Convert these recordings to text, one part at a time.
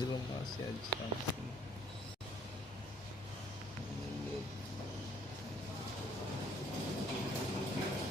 belum masih aja sampai.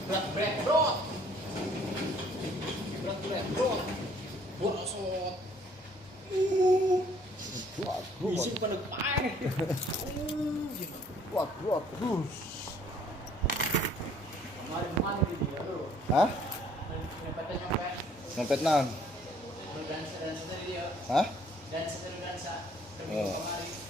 Berat bro. Berat bro. Borosot. Isi pada pakai. Kuat terus. Kemarin di dia lo. Hah? Nyopet. Nyopet nan? Dan dari dia. Hah? Dansa. Oh.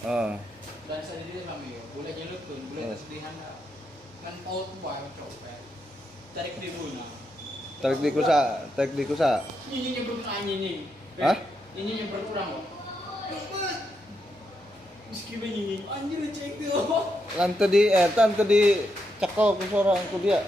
Kemarin. Dansa di dia kami yo. Boleh jalur pun, boleh kesedihan kan out buat copet. Tarik di mana? Tarik di kusa. Nyinya berkurang nyinya. Hah? Nyinya berkurang kok. Meski nyinya anjir cek dia. Tante di cekol ke seorang ku dia.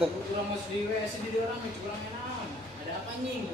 Kurang mas di WS di orang curang naon. Ada apa nying?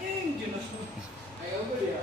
Nying jenuh. Ayo gue dia.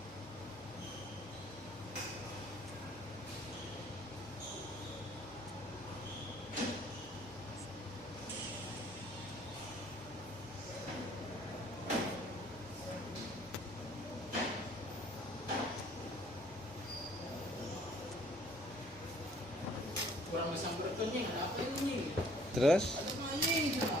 Kurang bisa berkenyang, apa ini? Terus? Ada maling sana.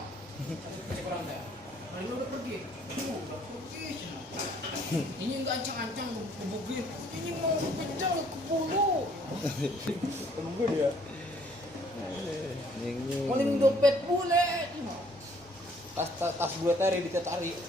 Kurang dah. Maling udah pergi. Udah pergi sana. Ini enggak ancang-ancang ke bukit. Ini mau kencang ke bulu. Tunggu dia. Maling dompet bule. Tas gue tarik ditarik.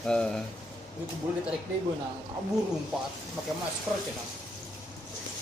Itu ke bulu ditarik deh benang. Kabur lompat pakai masker cina.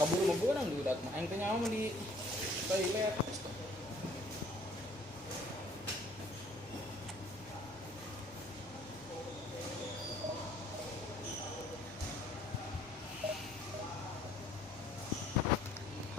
Kabur mau benang di udah. Main kenyang di toilet.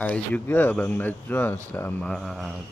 Hai juga Bang Najwa, selamat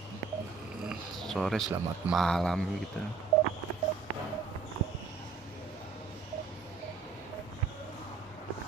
sore, selamat malam gitu.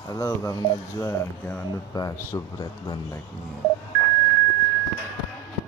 Halo Bang Najwa, jangan lupa subscribe dan like-nya.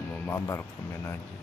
Mau mabar komen aja.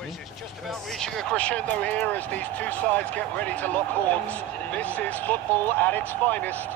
It's just about reaching a crescendo here as these two sides get ready to lock horns. This is football at its finest.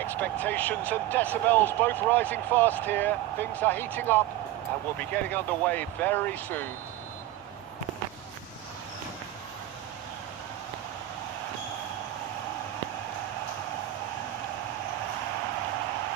Expectations and decibels both rising fast here. Things are heating up and we'll be getting underway very soon.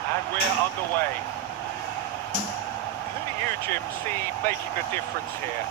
And we're underway. Who do you Jim, see making the difference here?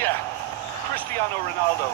Yeah, Cristiano Ronaldo.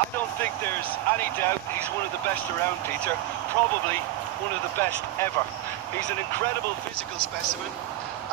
I don't think there's any doubt he's one of the best around, Peter. Probably one of the best ever. He's an incredible physical specimen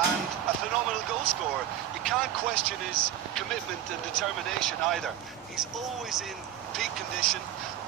and a phenomenal goal scorer. You can't question his commitment and determination either. He's always in peak condition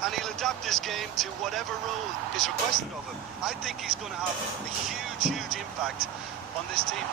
and he'll adapt his game to whatever role is requested of him. I think he's going to have a huge, huge impact on this team.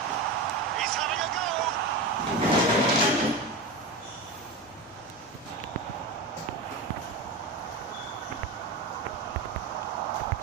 He's having a go!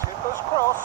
Timber's cross.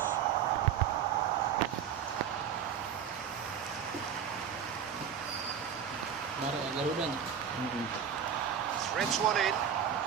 Threads one in,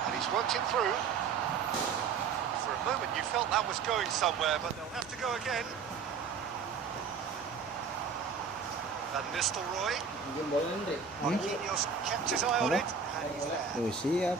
and he's worked it through. For a moment you felt that was going somewhere, but they'll have to go again. Van Nistelrooy. Marquinhos kept his eye on it, and he's there. Oh, siap.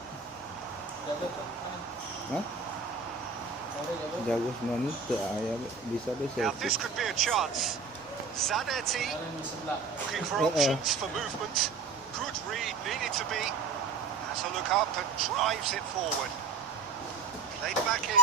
Hah? Jago semuanya tuh ayam bisa Now this could be a chance. Zanetti looking for options for movement. Good read, needed to be. Has a look up and drives it forward. Played back in.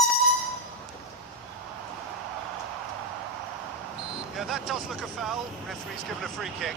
Yeah, that does look a foul. Referee's given a free kick.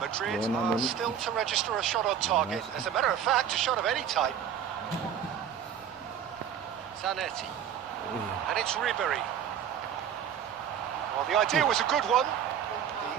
Madrid are still to register a shot on target. As a matter of fact, a shot of any type. Zanetti. And it's Ribery. Well, the idea was a good one.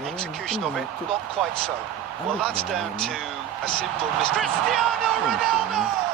The execution of it, not quite so. Well, that's down to a simple mistake. Cristiano Ronaldo!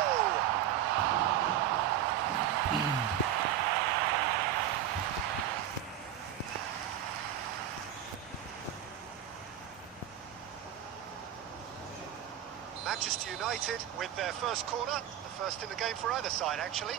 Manchester United with their first corner, the first in the game for either side, actually.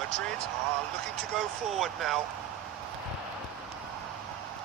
Madrid are looking to go forward now.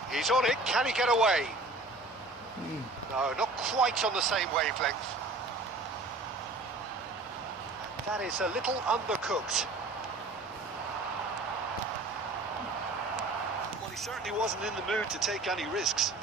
He's on it, can he get away? No, not quite on the same wavelength. And that is a little undercooked. Well, he certainly wasn't in the mood to take any risks.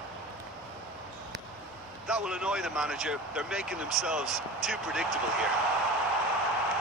That will annoy the manager. They're making themselves too predictable here.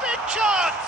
Big chance!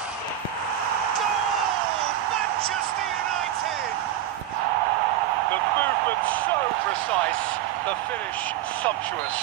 Goal! Manchester United! The movement so precise, the finish sumptuous.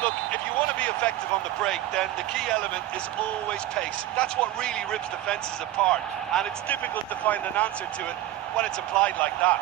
Look, if you want to be effective on the break, then the key element is always pace. That's what really rips defences apart, and it's difficult to find an answer to it when it's applied like that.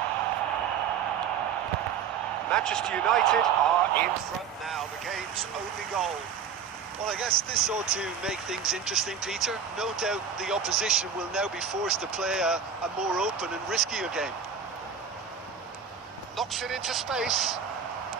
Manchester United are in front now, the game's only goal. Well, I guess this ought to make things interesting, Peter. No doubt the opposition will now be forced to play a more open and riskier game. Knocks it into space.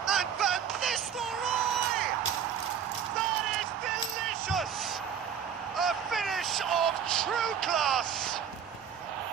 And Van Nistelrooy! That is delicious! A finish of true class!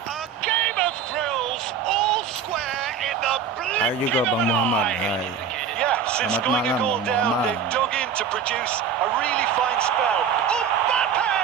A game of thrills, all square in the blinking of an eye! Yeah, since Selamat going a malam, goal Bang down, Maman. they've dug in to produce a really fine spell. Mbappe!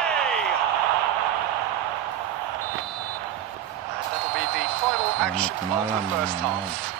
And that'll be the final action of the first half.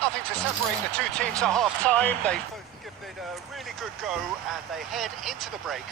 Nothing to separate the two teams at half-time. They've both given it a really good go, and they head into the break,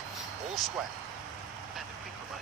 all square.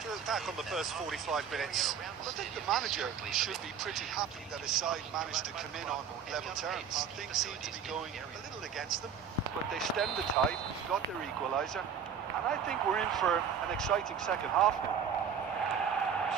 To look back on the first 45 minutes, Well, I think the manager should be pretty happy that his side managed to come in on level terms. Things seem to be going a little against them, but they stemmed the tide, got their equaliser, and I think we're in for an exciting second half now.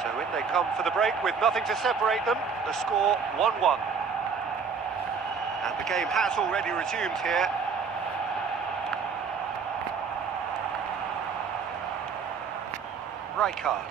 So in they come for the break with nothing to separate them. The score 1-1. And the game has already resumed here. Rijkaard.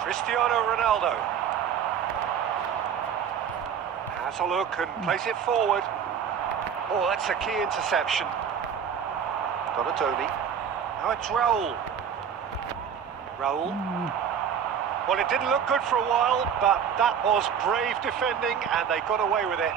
Cristiano Ronaldo. Has a look and plays it forward. Oh, that's a key interception. Donatoni. Now it's Raul. Raul. Well, it didn't look good for a while, but that was brave defending, and they got away with it.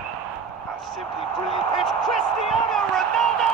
That's simply brilliant. It's Cristiano Ronaldo!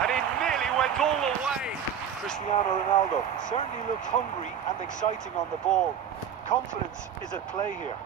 And it nearly went all the way. Cristiano Ronaldo certainly looked hungry and exciting on the ball. Confidence is at play here.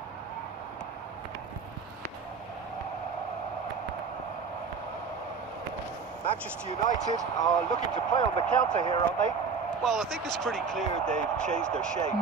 Manchester United are looking to play on the counter here, aren't they? Well, I think it's pretty clear they've changed their shape,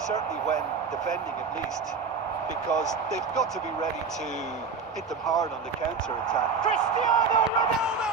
certainly when defending at least, because they've got to be ready to hit them hard on the counter-attack. Cristiano Ronaldo!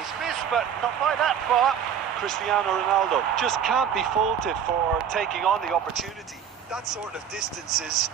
He's missed, but not by that far. Cristiano Ronaldo just can't be faulted for taking on the opportunity. That sort of distance is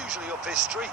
usually up his street.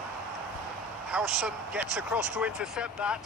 Howson gets across to intercept that.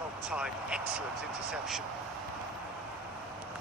Well timed, excellent interception.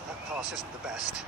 That pass isn't the best.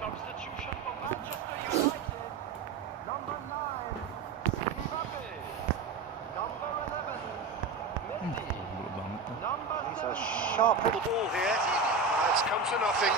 Substitution for Manchester United. Number 9, Mbappe. Number 11, Messi. Number 13. He's a sharp little ball here. It's come to nothing.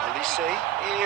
Olise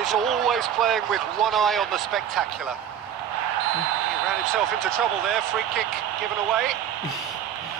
is always playing with one eye on the spectacular. He ran himself into trouble there. Free kick given away.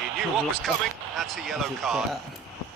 He knew what was coming. That's a yellow card.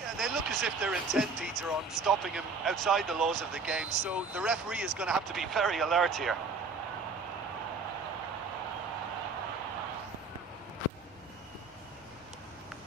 Yeah, they look as if they're intent, Peter, on stopping him outside the laws of the game, so the referee is going to have to be very alert here.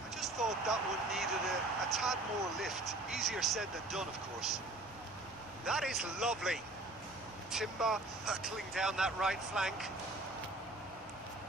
I just thought that one needed a tad more lift. Easier said than done, of course. That is lovely. Timber hurtling down that right flank.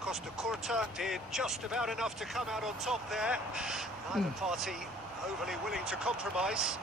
Costa Curta did just about enough to come out on top there. Neither party overly willing to compromise.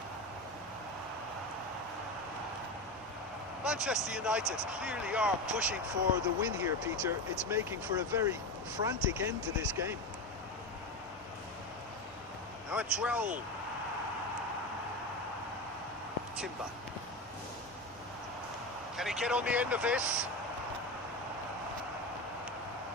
Manchester United clearly are pushing for the win here, Peter. It's making for a very frantic end to this game. Now it's Raul. Timber. Can he get on the end of this?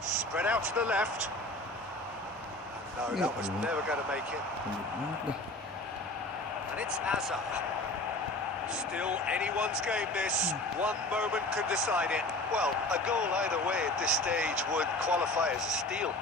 Spread out to the left. No, that was never going to make it. And it's Azar. Still anyone's game, this. One moment could decide it. Well, a goal either way at this stage would qualify as a steal.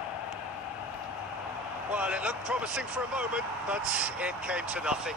Well, it looked promising for a moment, but it came to nothing.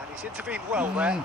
And he's intervened well there.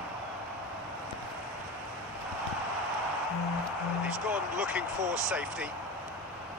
He's gone looking for safety.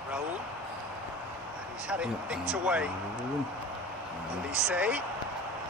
Raul. And he's had it nicked away. Olise.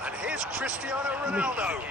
And here's Cristiano Ronaldo.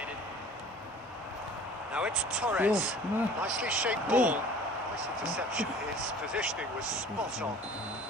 Now it's Torres. Nicely shaped ball. Nice interception. His positioning was spot on.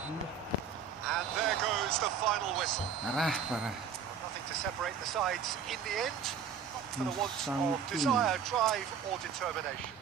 And there goes the final whistle. Nothing to separate the sides in the end. Not for the want of desire, drive or determination.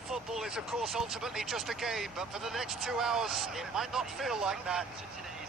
Well, football is, of course, ultimately just a game, but for the next 2 hours, it might not feel like that.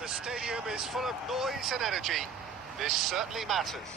The stadium is full of noise and energy. This certainly matters.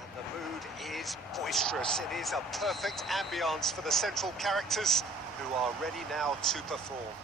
And the mood is boisterous. It is a perfect ambience for the central characters who are ready now to perform.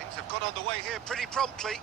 Things have got underway here pretty promptly.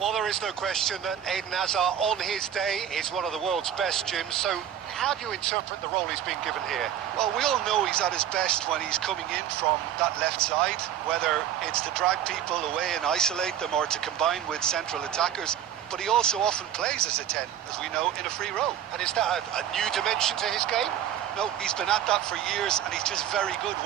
Well, there is no question that Eden Hazard, on his day, is one of the world's best, Jim. So how do you interpret the role he's been given here? Well, we all know he's at his best when he's coming in from that left side, whether it's to drag people away and isolate them or to combine with central attackers. But he also often plays as a 10, as we know, in a free role. And is that a new dimension to his game? No, he's been at that for years, and he's just very good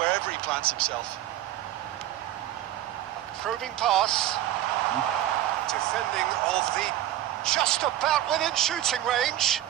wherever he plants himself. Probing pass. Defending of the just about within shooting range.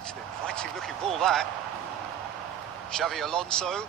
It's an inviting looking ball, that. Xavi Alonso.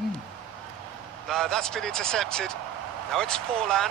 No, that's been intercepted. Now it's Forlan.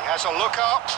He has a look up.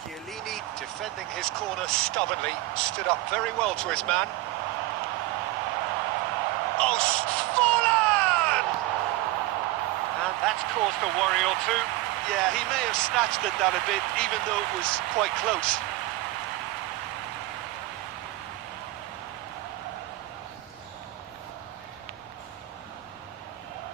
Chiellini defending his corner stubbornly, stood up very well to his man. Oh, Forlan! And that's caused a worry or two. Yeah, he may have snatched at that a bit, even though it was quite close.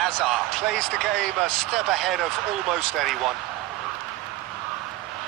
Hazard plays the game a step ahead of almost anyone.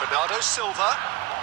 Bernardo Silva.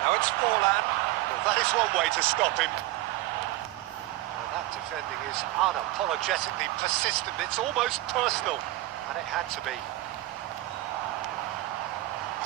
Now it's Forlan. Well, that is one way to stop him. Well, that defending is unapologetically persistent. It's almost personal, and it had to be.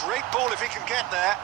Great ball if he can get there.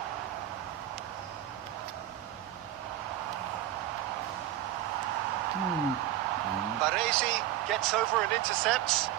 Baresi gets over and intercepts.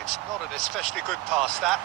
It's not an especially good pass, that.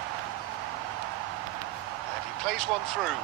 And he plays one through.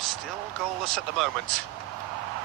Still goalless at the moment.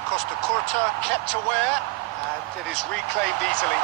Costa Curta kept aware, and it is reclaimed easily.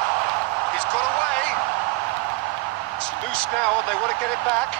He's got away. It's loose now, and they want to get it back.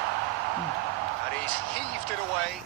And he's heaved it away.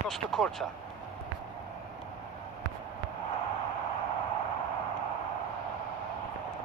Costa Curta.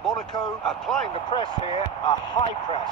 Monaco applying the press here, a high press.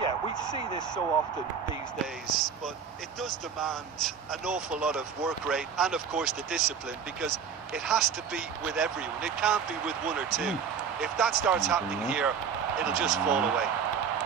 Yeah, we see this so often these days, but it does demand an awful lot of work rate and, of course, the discipline, because it has to be with everyone. It can't be with one or two. If that starts happening here, it'll just fall away.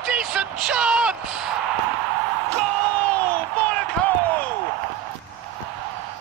Decent chance! Goal, Monaco!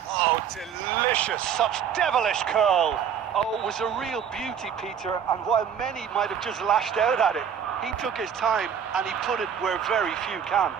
Oh, delicious, such devilish curl. Oh, it was a real beauty, Peter, and while many might have just lashed out at it, he took his time and he put it where very few can.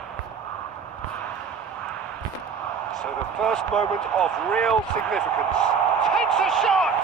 So the first moment of real significance. Takes a shot!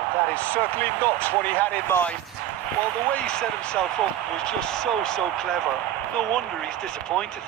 And that is certainly not what he had in mind. Well, the way he set himself up was just so clever. No wonder he's disappointed.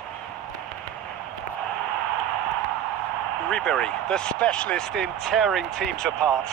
Ribery, the specialist in tearing teams apart.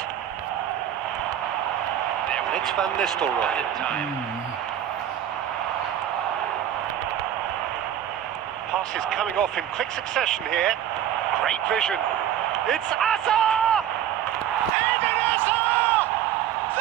It's Van Nistelrooy. Passes coming off in quick succession here. Great vision. It's Hazard! Eden Hazard!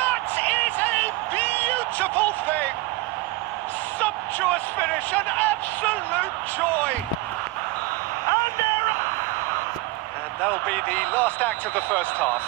That is a beautiful thing! Sumptuous finish, an absolute joy! And there... And that'll be the last act of the first half.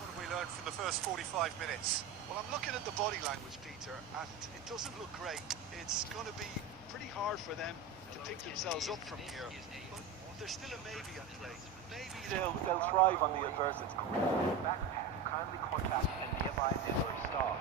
What have we learned from the first 45 minutes? Well, I'm looking at the body language, Peter, and it doesn't look great. It's going to be pretty hard for them to pick themselves up from here. But there's still a maybe at play. Maybe They'll thrive on the adversity. Kindly contact a nearby network staff.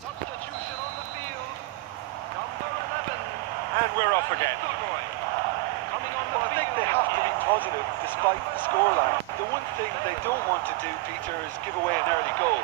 Substitution on the field. Number 11. And we're off again. Coming on the Well, I think field. they have to be positive despite the scoreline. The one thing they don't want to do, Peter, is give away an early goal.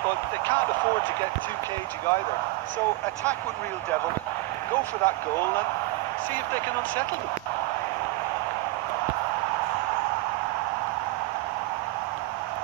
But they can't afford to get too cagey either. So attack with real devilment, go for that goal and see if they can unsettle them.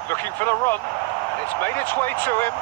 Looking for the run, and it's made its way to him.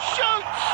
Shoots!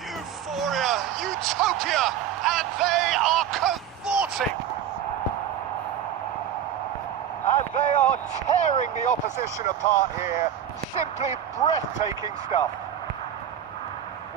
Euphoria, utopia, and they are cavorting. And they are tearing the opposition apart here. Simply breathtaking stuff.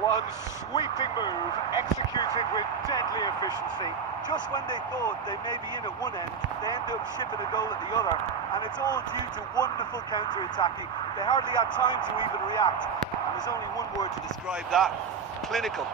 One sweeping move, executed with deadly efficiency. Just when they thought they may be in at one end, they end up shipping a goal at the other. And it's all due to wonderful counter-attacking. They hardly had time to even react. And there's only one word to describe that: clinical.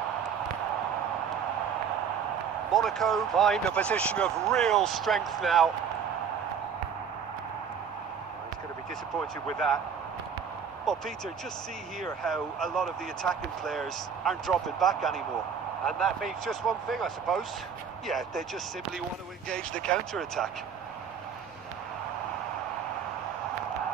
Monaco find a position of real strength now. He's going to be disappointed with that. Well, Peter, just see here how a lot of the attacking players aren't dropping back anymore. And that means just one thing, I suppose. Yeah, they just simply want to engage the counter-attack.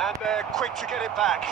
And they're quick to get it back.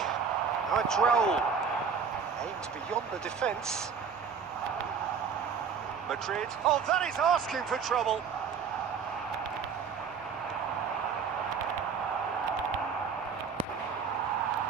Now it's Raul. Aimed beyond the defence. Madrid. Oh, that is asking for trouble.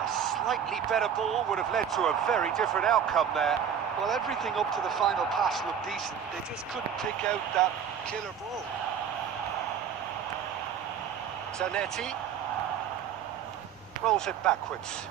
A slightly better ball would have led to a very different outcome there. Well, everything up to the final pass looked decent. They just couldn't pick out that killer ball. Zanetti rolls it backwards.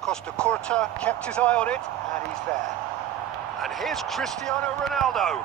Costa Curta kept his eye on it, and he's there. And here's Cristiano Ronaldo.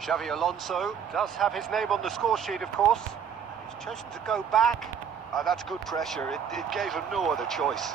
Xavi Alonso does have his name on the score sheet, of course. He's chosen to go back. That's good pressure. It gave him no other choice.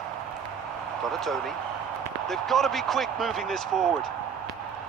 Donatoni. They've got to be quick moving this forward.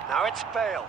Now it's Bale.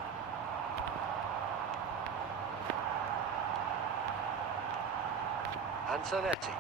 And Zanetti.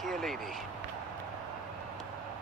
Chiellini.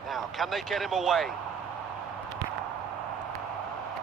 Now, can they get him away?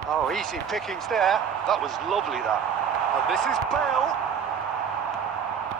Oh, easy pickings there. That was lovely, that. And this is Bale.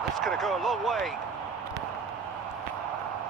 That's going to go a long way.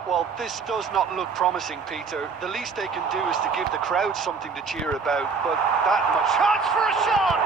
Well, this does not look promising, Peter. The least they can do is to give the crowd something to cheer about, but that much... Chance for a shot!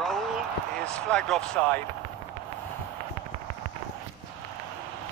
Raul is flagged offside.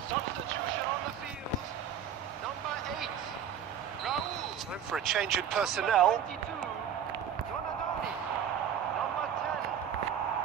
Substitution on the field. Number 8, Raul. Time for a change in personnel. 22, Donadoni. Number 10,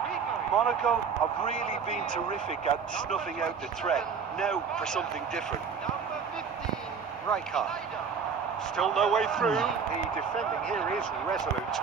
Rico. Monaco have really been terrific at snuffing out the threat. Now for something different. Number 15, Rijkaard. Schneider. Still no way through. The defending here is resolute.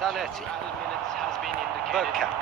Zanetti. Added minutes has been indicated. Bergkamp.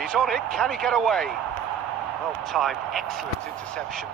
He's on it. Can he get away? Well timed. Excellent interception.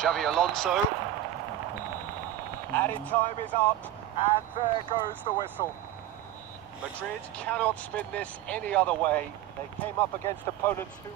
Xavi Alonso. Added time is up. And there goes the whistle. Madrid cannot spin this any other way. They came up against opponents who...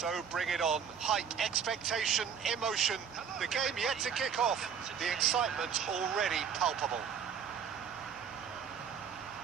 So bring it on. Hype, expectation, emotion. The game yet to kick off. The excitement already palpable.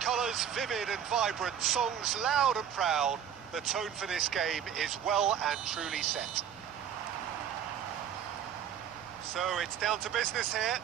Colours vivid and vibrant, songs loud and proud. The tone for this game is well and truly set. So it's down to business here.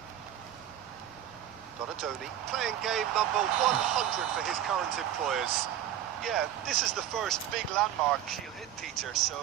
Donadoni playing game number 100 for his current employers. Yeah, this is the first big landmark he'll hit, Peter, so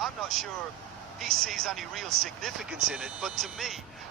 I'm not sure he sees any real significance in it, but to me,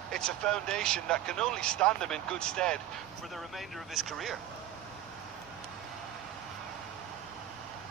it's a foundation that can only stand him in good stead for the remainder of his career.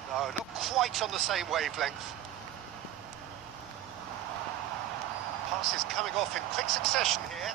No, not quite on the same wavelength. Passes coming off in quick succession here.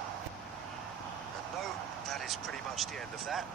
And no, that is pretty much the end of that.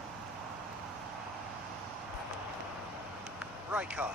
Rijkaard.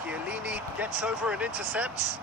Chiellini gets over and intercepts.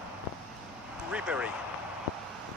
Ribéry.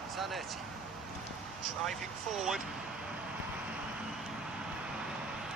Zanetti. Driving forward.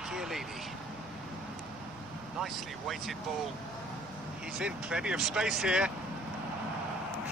Chiellini. Nicely weighted ball. He's in plenty of space here.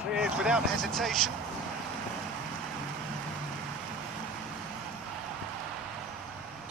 Cleared without hesitation.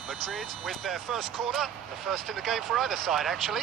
Madrid with their first corner. The first in the game for either side, actually.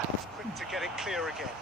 And he's quick to get it clear again.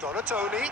Donadoni.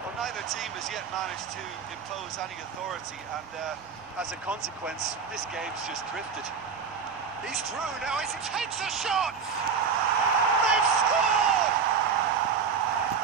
Well, neither team has yet managed to impose any authority, and as a consequence, this game's just drifted. He's through now as he takes a shot! They've scored!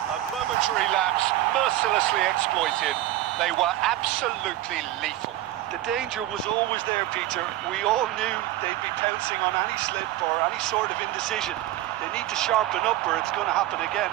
A momentary lapse, mercilessly exploited. They were absolutely lethal. The danger was always there, Peter. We all knew they'd be pouncing on any slip or any sort of indecision. They need to sharpen up or it's going to happen again.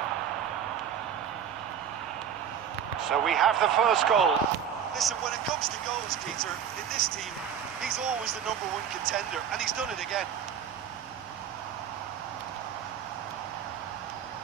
So we have the first goal. Listen, when it comes to goals, Peter, in this team, he's always the #1 contender, and he's done it again.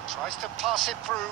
Tries to pass it through.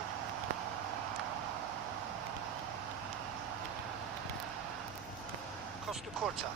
Costa Curta.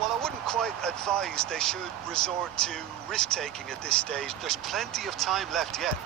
Well, I wouldn't quite advise they should resort to risk-taking at this stage. There's plenty of time left yet.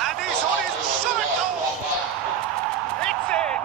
And he's on his circle! It's in!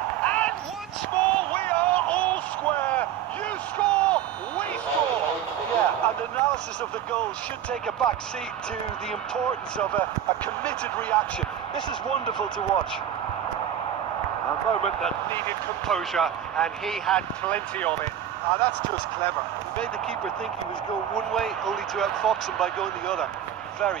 And once more we are all square. You score, we score. Yeah, and analysis of the goal should take a back seat to the importance of a committed reaction. This is wonderful to watch. A moment that needed composure, and he had plenty of it. Ah, that's just clever. He made the keeper think he was going one way, only to outfox him by going the other. Very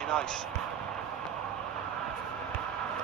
nice.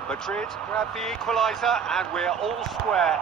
Madrid grab the equaliser, and we're all square.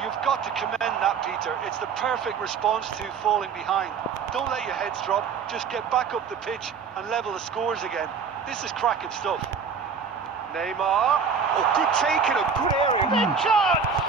You've got to commend that, Peter. It's the perfect response to falling behind. Don't let your heads drop. Just get back up the pitch and level the scores again. This is cracking stuff. Neymar. Oh, good take in a good area. Big chance!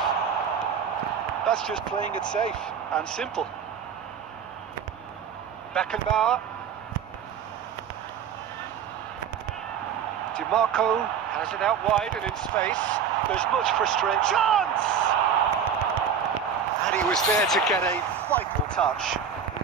That's just playing it safe and simple. Beckenbauer. DiMarco has it out wide and in space. There's much frustration. Chance! And he was there to get a vital touch.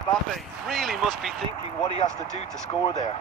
Mbappe really must be thinking what he has to do to score there.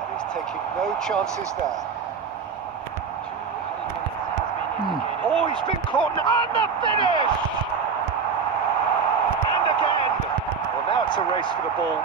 And he's taking no chances there. Oh, he's been caught and the finish! And again! Well, now it's a race for the ball.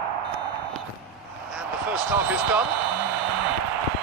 And the first half is done.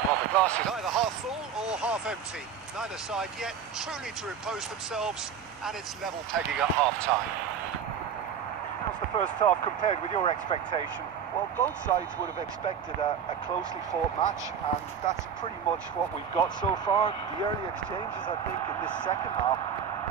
Well, the glass is either half full or half empty. Neither side yet truly to impose themselves, and it's level pegging at half-time. How's the first half compared with your expectation? Well, both sides would have expected a closely fought match, and that's pretty much what we've got so far. The early exchanges, I think, in this second half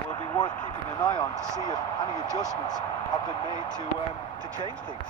will be worth keeping an eye on to see if any adjustments have been made to change things.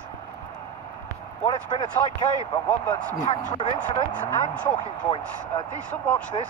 Well, it's been a tight game, but one that's packed with incident and talking points. A decent watch this,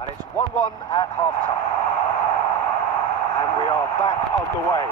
and it's 1-1 at half-time. And we are back on the way.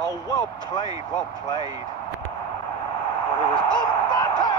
Oh, well played, well played. Well, it was Mbappe!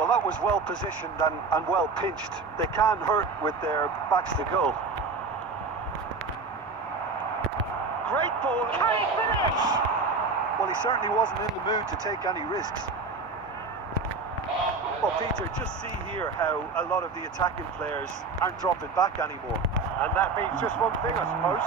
Well, that was well positioned and well pinched. They can't hurt with their backs to goal. Great ball. Can he finish? Well, he certainly wasn't in the mood to take any risks. Well, Peter, just see here how a lot of the attacking players aren't dropping back anymore. And that means just one thing, I suppose.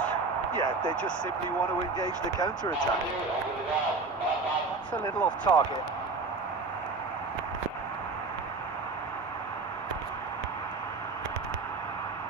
Yeah, they just simply want to engage the counter-attack. That's a little off target.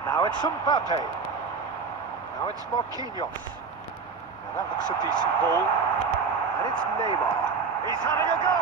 Now it's Mbappe. Now it's Marquinhos. Now that looks a decent ball. And it's Neymar. He's having a go!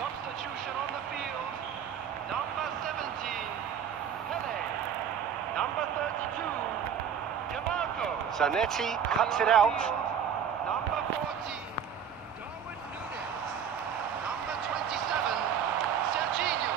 Substitution on the field. Number 17, Pele. Number 32, Demarco. Zanetti cuts it out. Number 40, Darwin Núñez. Number 27, Serginho.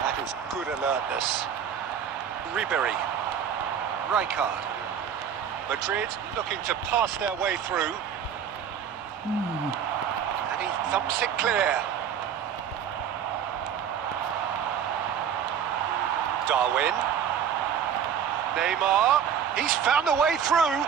That is good alertness. Ribery. Rijkaard. Madrid looking to pass their way through. And he thumps it clear. Darwin. Neymar. He's found a way through.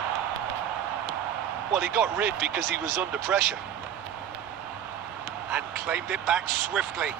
Well, he got rid because he was under pressure. And claimed it back swiftly.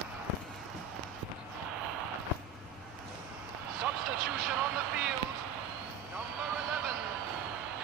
Substitution on the field. Number 11,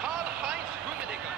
Karl-Heinz Rummenigge.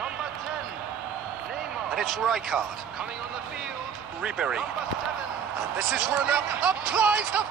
Number 10, Neymar. And it's Rijkaard. Coming on the field. Ribery. Number 7. And this is Ronaldo. Applies the...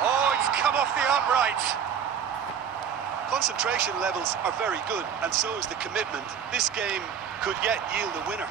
Oh, it's come off the upright. Concentration levels are very good, and so is the commitment. This game could yet yield a winner.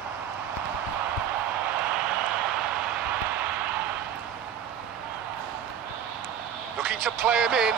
Looking to play him in.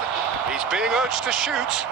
He's being urged to shoot.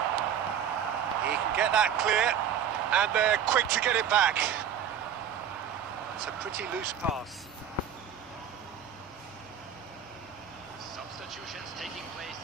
He can get that clear, and they're quick to get it back. It's a pretty loose pass. Substitutions taking place.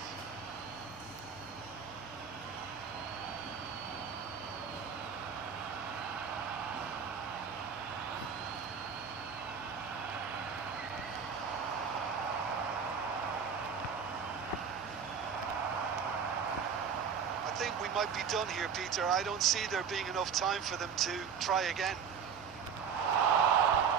I think we might be done here, Peter. I don't see there being enough time for them to try again.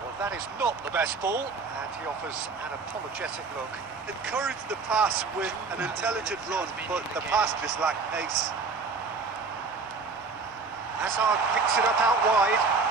Well, that is not the best ball, and he offers an apologetic look. Encouraged the pass with an intelligent run, but the pass just lacked pace. Hazard picks it up out wide.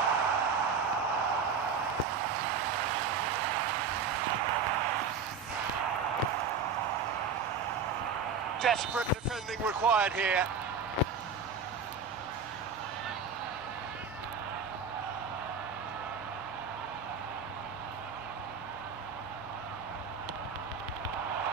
Desperate defending required here.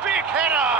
Big header!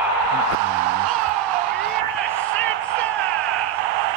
Oh, yes, it's there!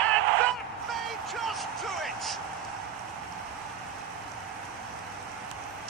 And that may just do it!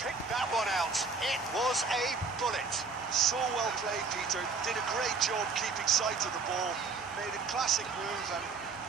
Pick that one out. It was a bullet. So well played, Peter. Did a great job keeping sight of the ball. Made a classic move and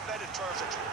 led it perfectly.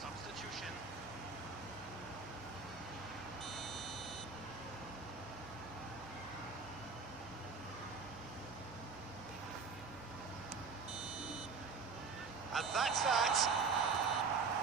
Substitution. And that's that.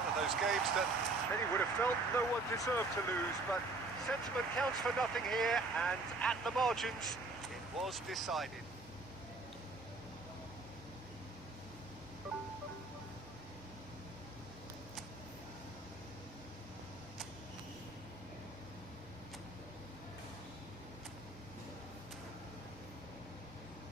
One of those games that many would have felt no one deserved to lose, but sentiment counts for nothing here, and at the margins, It was decided.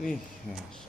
Ih, yes.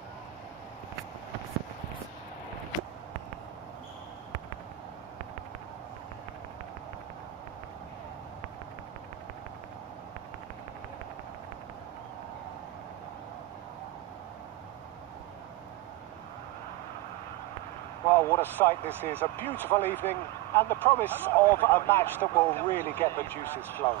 Well, what a sight this is. A beautiful evening and the promise of a match that will really get the juices flowing.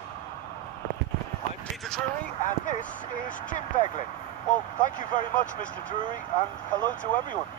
I'm Peter Drury and this is Jim Begley. Well, thank you very much, Mr. Drury, and hello to everyone.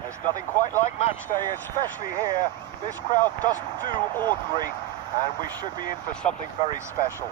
There's nothing quite like match day, especially here. This crowd doesn't do ordinary, and we should be in for something very special.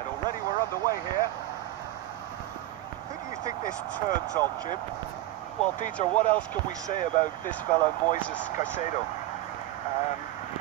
And already we're underway here. Who do you think this turns on, Jim? Well, Peter, what else can we say about this fella, Moises Caicedo?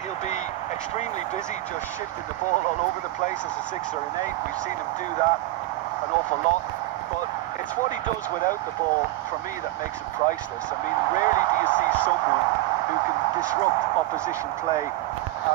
He'll be extremely busy just shifting the ball all over the place as a 6 or an 8. We've seen him do that an awful lot. But it's what he does without the ball, for me, that makes him priceless. I mean, rarely do you see someone who can disrupt opposition play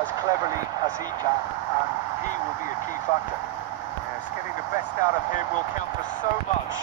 as cleverly as he can, and he will be a key factor. Yes, getting the best out of him will count for so much.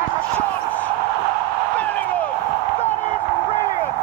Has a shot! Bellingham! That is brilliant!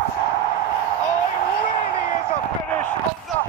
Oh, it really is a finish of the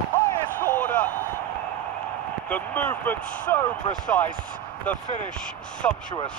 movement so precise, the finish sumptuous.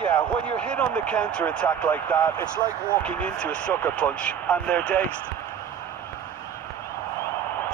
Yeah, when you're hit on the counter-attack like that, it's like walking into a sucker punch, and they're dazed.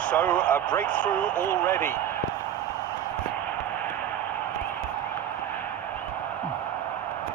So, a breakthrough already.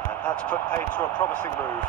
And that's put paid to a promising move.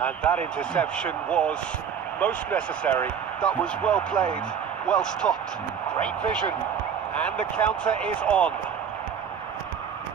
And that interception was most necessary. That was well played, well stopped. Great vision. And the counter is on.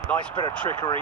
Nice bit of trickery.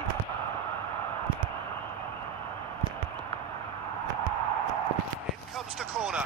In comes the corner.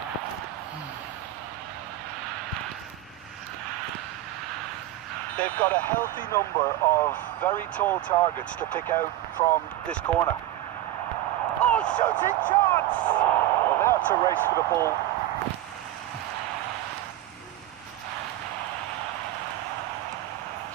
They've got a healthy number of very tall targets to pick out from this corner. Oh, shooting chance! Well, now it's a race for the ball.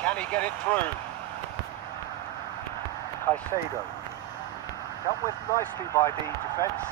Can he get it through? Caicedo. Dealt with nicely by the defence.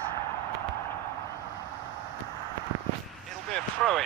It'll be a throw-in.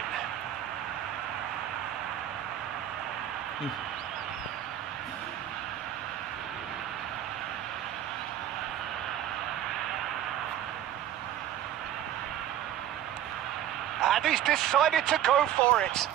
And he's decided to go for it.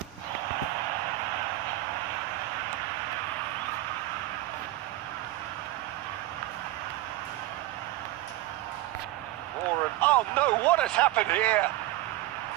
Oh no, what has happened here?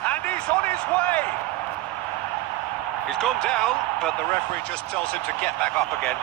And he's on his way. He's gone down, but the referee just tells him to get back up again.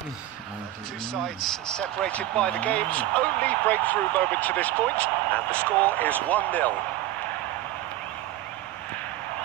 The two sides separated by the game's only breakthrough moment to this point, and the score is 1-0.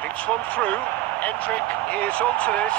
Thinks one through. Endrick is onto this.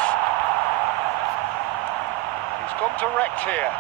He's gone direct here.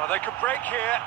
Oh, they could break here.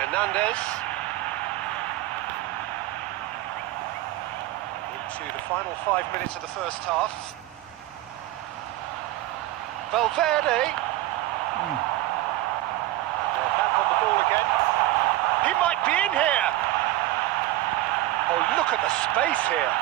Hernandez. Into the final 5 minutes of the first half. Valverde. They're back on the ball again. He might be in here. Oh, look at the space here.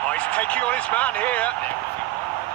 Oh, he's taking on his man here.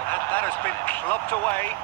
And that has been clubbed away.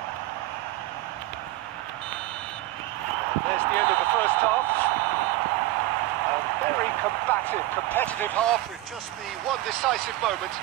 And there's the end of the first half. A very combative, competitive half with just the one decisive moment.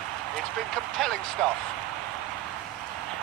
It's been compelling stuff.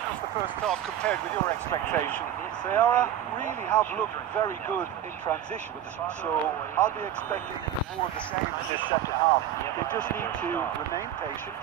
How's the first half compared with your expectations? Seara really have looked very good in transition, so I'll be expecting more of the same in this second half. They just need to remain patient,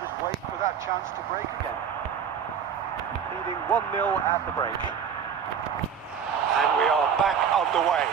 just wait for that chance to break again. Leading 1-0 at the break. And we are back underway.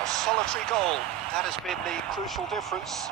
A solitary goal. That has been the crucial difference.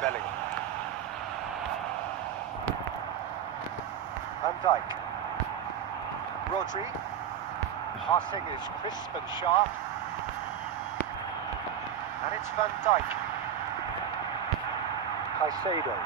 Bellingham. Van Dijk. Rodri. Passing is crisp and sharp. And it's Van Dijk. Caicedo.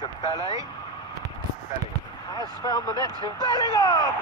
Dembele. Bellingham has found the net here. Bellingham!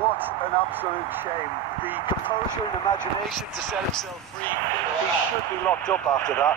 What an absolute shame. The composure and imagination to set himself free. He should be locked up after that.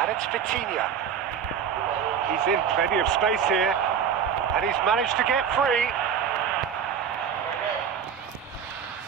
And it's Vitinha. He's in plenty of space here. And he's managed to get free.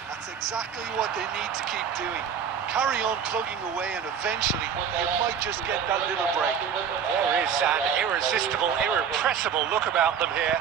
That's exactly what they need to keep doing. Carry on plugging away and eventually you might just get that little break. There is an irresistible, irrepressible look about them here.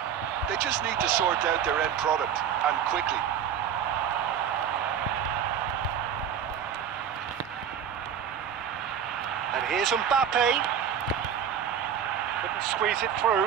They just need to sort out their end product, and quickly. And here's Mbappe. Couldn't squeeze it through.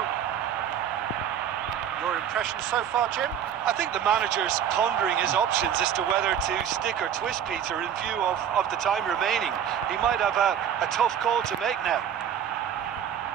Your impression so far, Jim? I think the manager's pondering his options as to whether to stick or twist Peter in view of the time remaining. He might have a tough call to make now.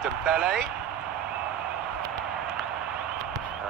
Dembele.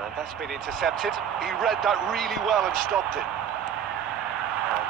And that's been intercepted. He read that really well and stopped it.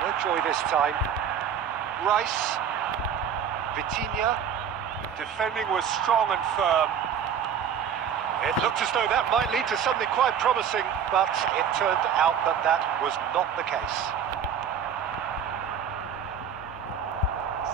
No joy this time. Rice. Vitinha. Defending was strong and firm. It looked as though that might lead to something quite promising, but it turned out that that was not the case.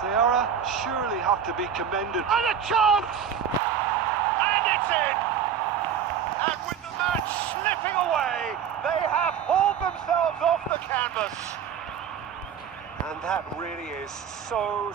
Sierra surely have to be commended. And a chance! And it's in! And with the match slipping away, they have hauled themselves off the canvas. And that really is so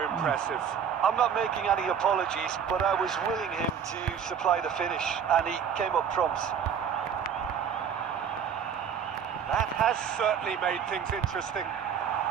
impressive. I'm not making any apologies, but I was willing him to supply the finish, and he came up trumps. That has certainly made things interesting.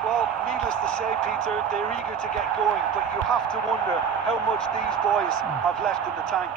Well, needless to say, Peter, they're eager to get going, but you have to wonder how much these boys have left in the tank.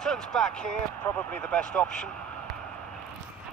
Turns back here, probably the best option.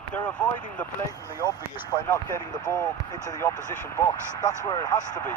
They're avoiding the blatantly obvious by not getting the ball into the opposition box. That's where it has to be.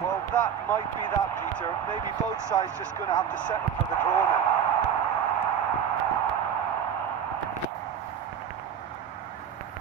Well, that might be that, Peter. Maybe both sides just going to have to settle for the draw now.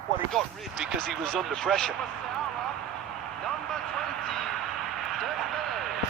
Well, he got rid because he was under pressure. Number 20, Dembele.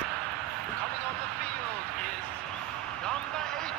Coming on the field is number 18,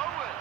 Owen.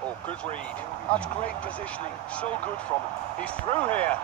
Oh, good read. That's great positioning. So good from him. He's through here.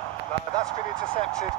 That's been intercepted.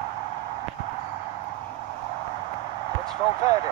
It's Valverde.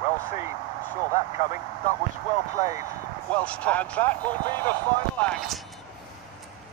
Well seen. Saw that coming. That was well played. Well stopped. And that will be the final act.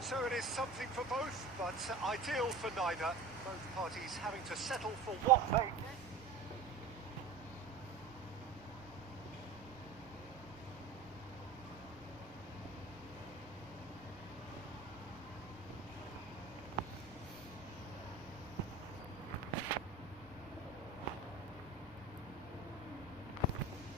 So it is something for both, but ideal for neither. Both parties having to settle for what they